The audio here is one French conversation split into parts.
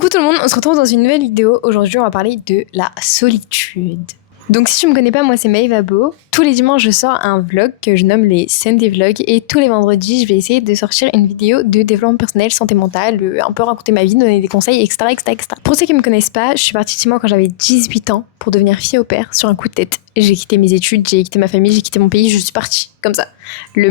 Coucou tout le monde, on se retrouve dans une nouvelle vidéo. Aujourd'hui, on va parler de la solitude. Donc si tu me connais pas, moi c'est Maëva Beau. Tous les dimanches, je sors un vlog que je nomme les Sunday Vlogs et tous les vendredis, je vais essayer de sortir une vidéo de développement personnel, santé mentale, un peu raconter ma vie, donner des conseils, etc., etc., etc. Pour ceux qui me connaissent pas, je suis partie de chez moi quand j'avais 18 ans pour devenir fille au père sur un coup de tête. J'ai quitté mes études, j'ai quitté ma famille, j'ai quitté mon pays, je suis partie comme ça. Le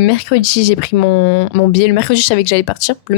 mercredi, j'ai pris mon billet. Le mercredi, je savais que j'allais partir. Le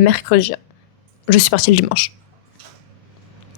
mercredi, je suis partie le dimanche.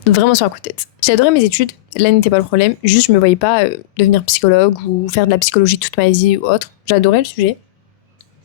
Vraiment sur un coup de tête. J'ai adoré mes études, là n'était pas le problème, juste je me voyais pas devenir psychologue ou faire de la psychologie toute ma vie ou autre. J'adorais le sujet,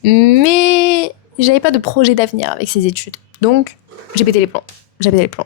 mais j'avais pas de projet d'avenir avec ces études. Donc j'ai pété les plombs.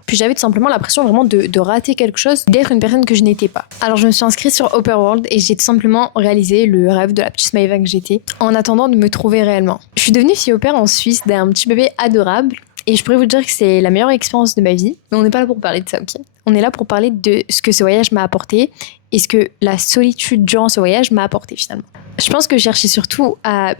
Puis j'avais tout simplement l'impression vraiment de rater quelque chose, d'être une personne que je n'étais pas. Alors je me suis inscrite sur Upper World et j'ai tout simplement réalisé le rêve de la petite Maëva que j'étais en attendant de me trouver réellement. Je suis devenue fille au père en Suisse d'un petit bébé adorable. Et je pourrais vous dire que c'est la meilleure expérience de ma vie. Mais on n'est pas là pour parler de ça, ok ? On est là pour parler de ce que ce voyage m'a apporté et ce que la solitude durant ce voyage m'a apporté finalement. Je pense que je cherchais surtout à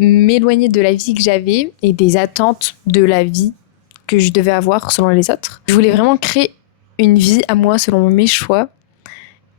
m'éloigner de la vie que j'avais et des attentes de la vie que je devais avoir selon les autres. Je voulais vraiment créer une vie à moi selon mes choix.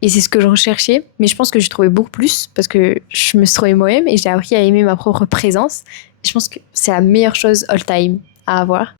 Et c'est ce que je recherchais. Mais je pense que j'ai trouvé beaucoup plus parce que je me suis trouvée moi-même et j'ai appris à aimer ma propre présence. Et je pense que c'est la meilleure chose all time à avoir.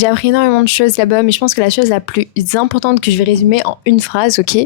J'ai appris énormément de choses là-bas, mais je pense que la chose la plus importante que je vais résumer en une phrase, ok,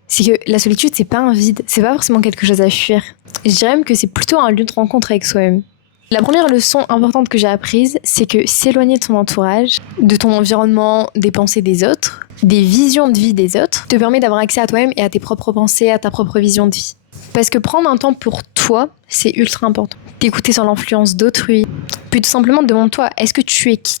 c'est que la solitude, c'est pas un vide, c'est pas forcément quelque chose à fuir. Je dirais même que c'est plutôt un lieu de rencontre avec soi-même. La première leçon importante que j'ai apprise, c'est que s'éloigner de ton entourage, de ton environnement, des pensées des autres, des visions de vie des autres, te permet d'avoir accès à toi-même et à tes propres pensées, à ta propre vision de vie. Parce que prendre un temps pour toi, c'est ultra important. T'écouter sans l'influence d'autrui. Puis tout simplement, demande-toi, est-ce que tu es qui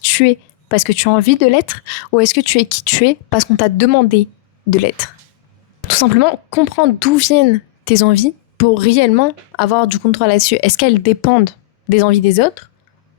tu es parce que tu as envie de l'être, ou est-ce que tu es qui tu es parce qu'on t'a demandé de l'être? Tout simplement, comprendre d'où viennent tes envies pour réellement avoir du contrôle là-dessus. Est-ce qu'elles dépendent des envies des autres,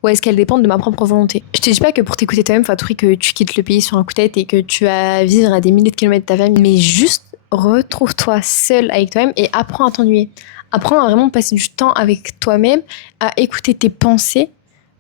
ou est-ce qu'elles dépendent de ma propre volonté? Je te dis pas que pour t'écouter toi-même, faut à tout prix que tu quittes le pays sur un coup de tête et que tu vas vivre à des milliers de kilomètres de ta famille, mais juste retrouve-toi seul avec toi-même et apprends à t'ennuyer. Apprends à vraiment passer du temps avec toi-même, à écouter tes pensées,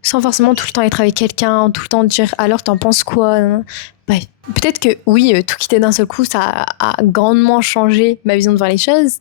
sans forcément tout le temps être avec quelqu'un, tout le temps dire alors t'en penses quoi, hein. Bref, peut-être que oui, tout quitter d'un seul coup, ça a grandement changé ma vision de voir les choses,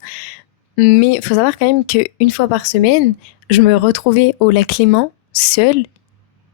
mais il faut savoir quand même qu'une fois par semaine, je me retrouvais au lac Léman, seule,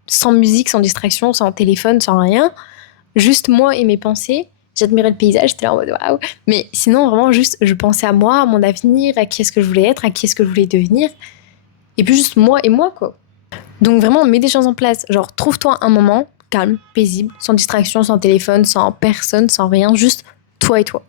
sans musique, sans distraction, sans téléphone, sans rien, juste moi et mes pensées. J'admirais le paysage, j'étais là en mode waouh, mais sinon vraiment juste je pensais à moi, à mon avenir, à qui est-ce que je voulais être, à qui est-ce que je voulais devenir, et puis juste moi et moi quoi. Donc vraiment, mets des choses en place. Genre, trouve-toi un moment calme, paisible, sans distraction, sans téléphone, sans personne, sans rien, juste toi et toi,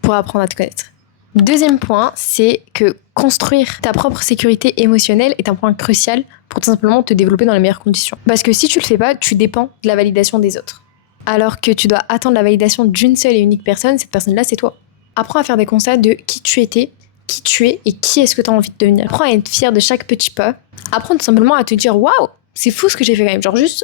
pour apprendre à te connaître. Deuxième point, c'est que construire ta propre sécurité émotionnelle est un point crucial pour tout simplement te développer dans les meilleures conditions. Parce que si tu le fais pas, tu dépends de la validation des autres. Alors que tu dois attendre la validation d'une seule et unique personne, cette personne-là, c'est toi. Apprends à faire des constats de qui tu étais, qui tu es et qui est-ce que tu as envie de devenir. Apprends à être fier de chaque petit pas. Apprends tout simplement à te dire waouh, c'est fou ce que j'ai fait quand même. Genre juste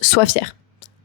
sois fier.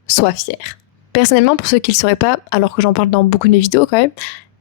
Sois fier. Personnellement, pour ceux qui le sauraient pas, alors que j'en parle dans beaucoup de mes vidéos quand même,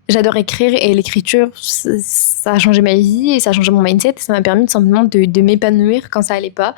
j'adore écrire et l'écriture, ça a changé ma vie et ça a changé mon mindset. Ça m'a permis tout simplement de m'épanouir quand ça allait pas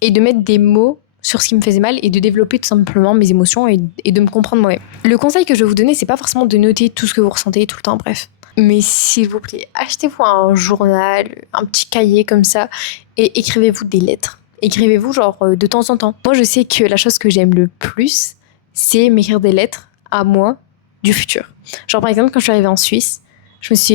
et de mettre des mots sur ce qui me faisait mal et de développer tout simplement mes émotions et de me comprendre moi-même. Le conseil que je vais vous donner, c'est pas forcément de noter tout ce que vous ressentez tout le temps, bref. Mais s'il vous plaît, achetez-vous un journal, un petit cahier comme ça et écrivez-vous des lettres. Écrivez-vous genre de temps en temps. Moi, je sais que la chose que j'aime le plus, c'est m'écrire des lettres à moi du futur. Genre par exemple, quand je suis arrivée en Suisse, je me suis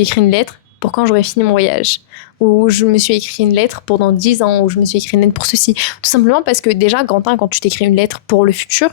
écrit une lettre pour quand j'aurai fini mon voyage. Ou je me suis écrit une lettre pour dans 10 ans, ou je me suis écrit une lettre pour ceci. Tout simplement parce que déjà, Quentin, quand tu t'écris une lettre pour le futur,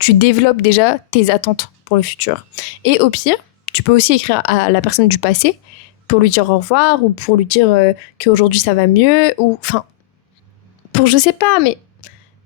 tu développes déjà tes attentes pour le futur. Et au pire, tu peux aussi écrire à la personne du passé pour lui dire au revoir ou pour lui dire qu'aujourd'hui ça va mieux ou enfin pour je sais pas, mais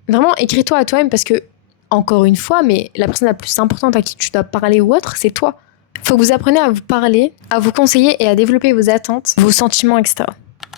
vraiment écris-toi à toi-même parce que encore une fois, mais la personne la plus importante à qui tu dois parler ou autre, c'est toi. Faut que vous appreniez à vous parler, à vous conseiller et à développer vos attentes, vos sentiments, etc.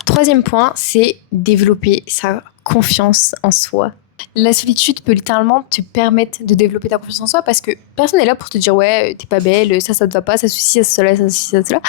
Troisième point, c'est développer sa confiance en soi. La solitude peut littéralement te permettre de développer ta confiance en soi parce que personne n'est là pour te dire ouais t'es pas belle, ça te va pas, ça ceci, ça cela, ça ceci, ça cela,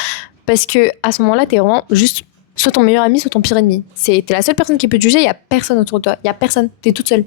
parce que à ce moment-là t'es vraiment juste soit ton meilleur ami, soit ton pire ennemi. T'es la seule personne qui peut te juger, il y a personne autour de toi, il y a personne, t'es toute seule.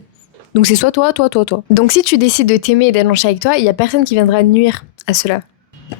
Donc c'est soit toi, toi, toi, toi. Donc si tu décides de t'aimer et d'être en chien avec toi, il y a personne qui viendra nuire à cela.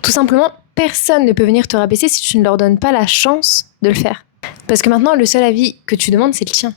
Tout simplement, personne ne peut venir te rabaisser si tu ne leur donnes pas la chance de le faire. Parce que maintenant, le seul avis que tu demandes, c'est le tien.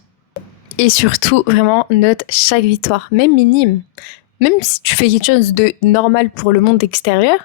Et surtout, vraiment, note chaque victoire, même minime. Même si tu fais quelque chose de normal pour le monde extérieur,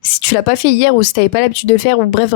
si tu l'as pas fait hier ou si tu n'avais pas l'habitude de le faire, ou bref,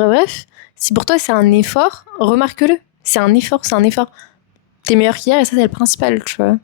si pour toi c'est un effort, remarque-le. C'est un effort. T'es meilleur qu'hier et ça, c'est le principal, tu vois.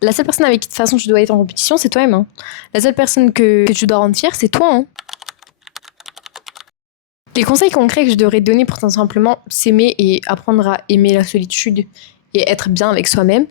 La seule personne avec qui de toute façon tu dois être en compétition, c'est toi-même. Hein. La seule personne que tu dois rendre fière, c'est toi. Hein. Les conseils concrets que je devrais donner pour tout simplement s'aimer et apprendre à aimer la solitude et être bien avec soi-même,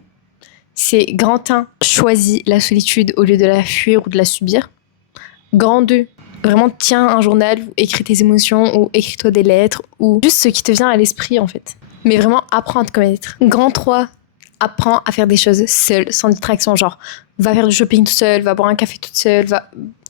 c'est grand 1, choisis la solitude au lieu de la fuir ou de la subir. Grand 2, vraiment tiens un journal, ou écris tes émotions ou écris-toi des lettres ou juste ce qui te vient à l'esprit en fait. Mais vraiment apprends à te connaître. Grand 3, apprends à faire des choses seule, sans distraction, genre va faire du shopping tout seul, va boire un café toute seule,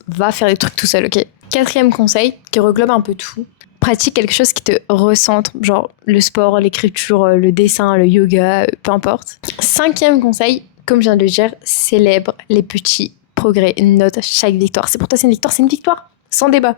va faire des trucs tout seul, ok. 4e conseil, qui reglobe un peu tout, pratique quelque chose qui te recentre, genre le sport, l'écriture, le dessin, le yoga, peu importe. 5e conseil, comme je viens de le dire, célèbre les petits progrès, note chaque victoire. C'est pour toi, c'est une victoire, sans débat.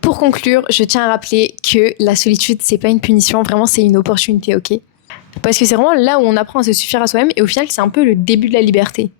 Pour conclure, je tiens à rappeler que la solitude, c'est pas une punition, vraiment c'est une opportunité, ok? Parce que c'est vraiment là où on apprend à se suffire à soi-même et au final, c'est un peu le début de la liberté.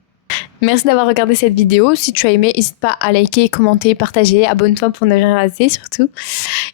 Merci d'avoir regardé cette vidéo. Si tu as aimé, n'hésite pas à liker, commenter, partager, abonne-toi pour ne rien rater surtout.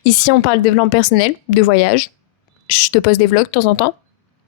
Ici, on parle de développement personnel, de voyage. Je te poste des vlogs de temps en temps,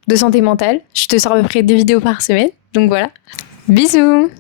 de santé mentale. Je te sors à peu près 2 vidéos par semaine. Donc voilà. Bisous!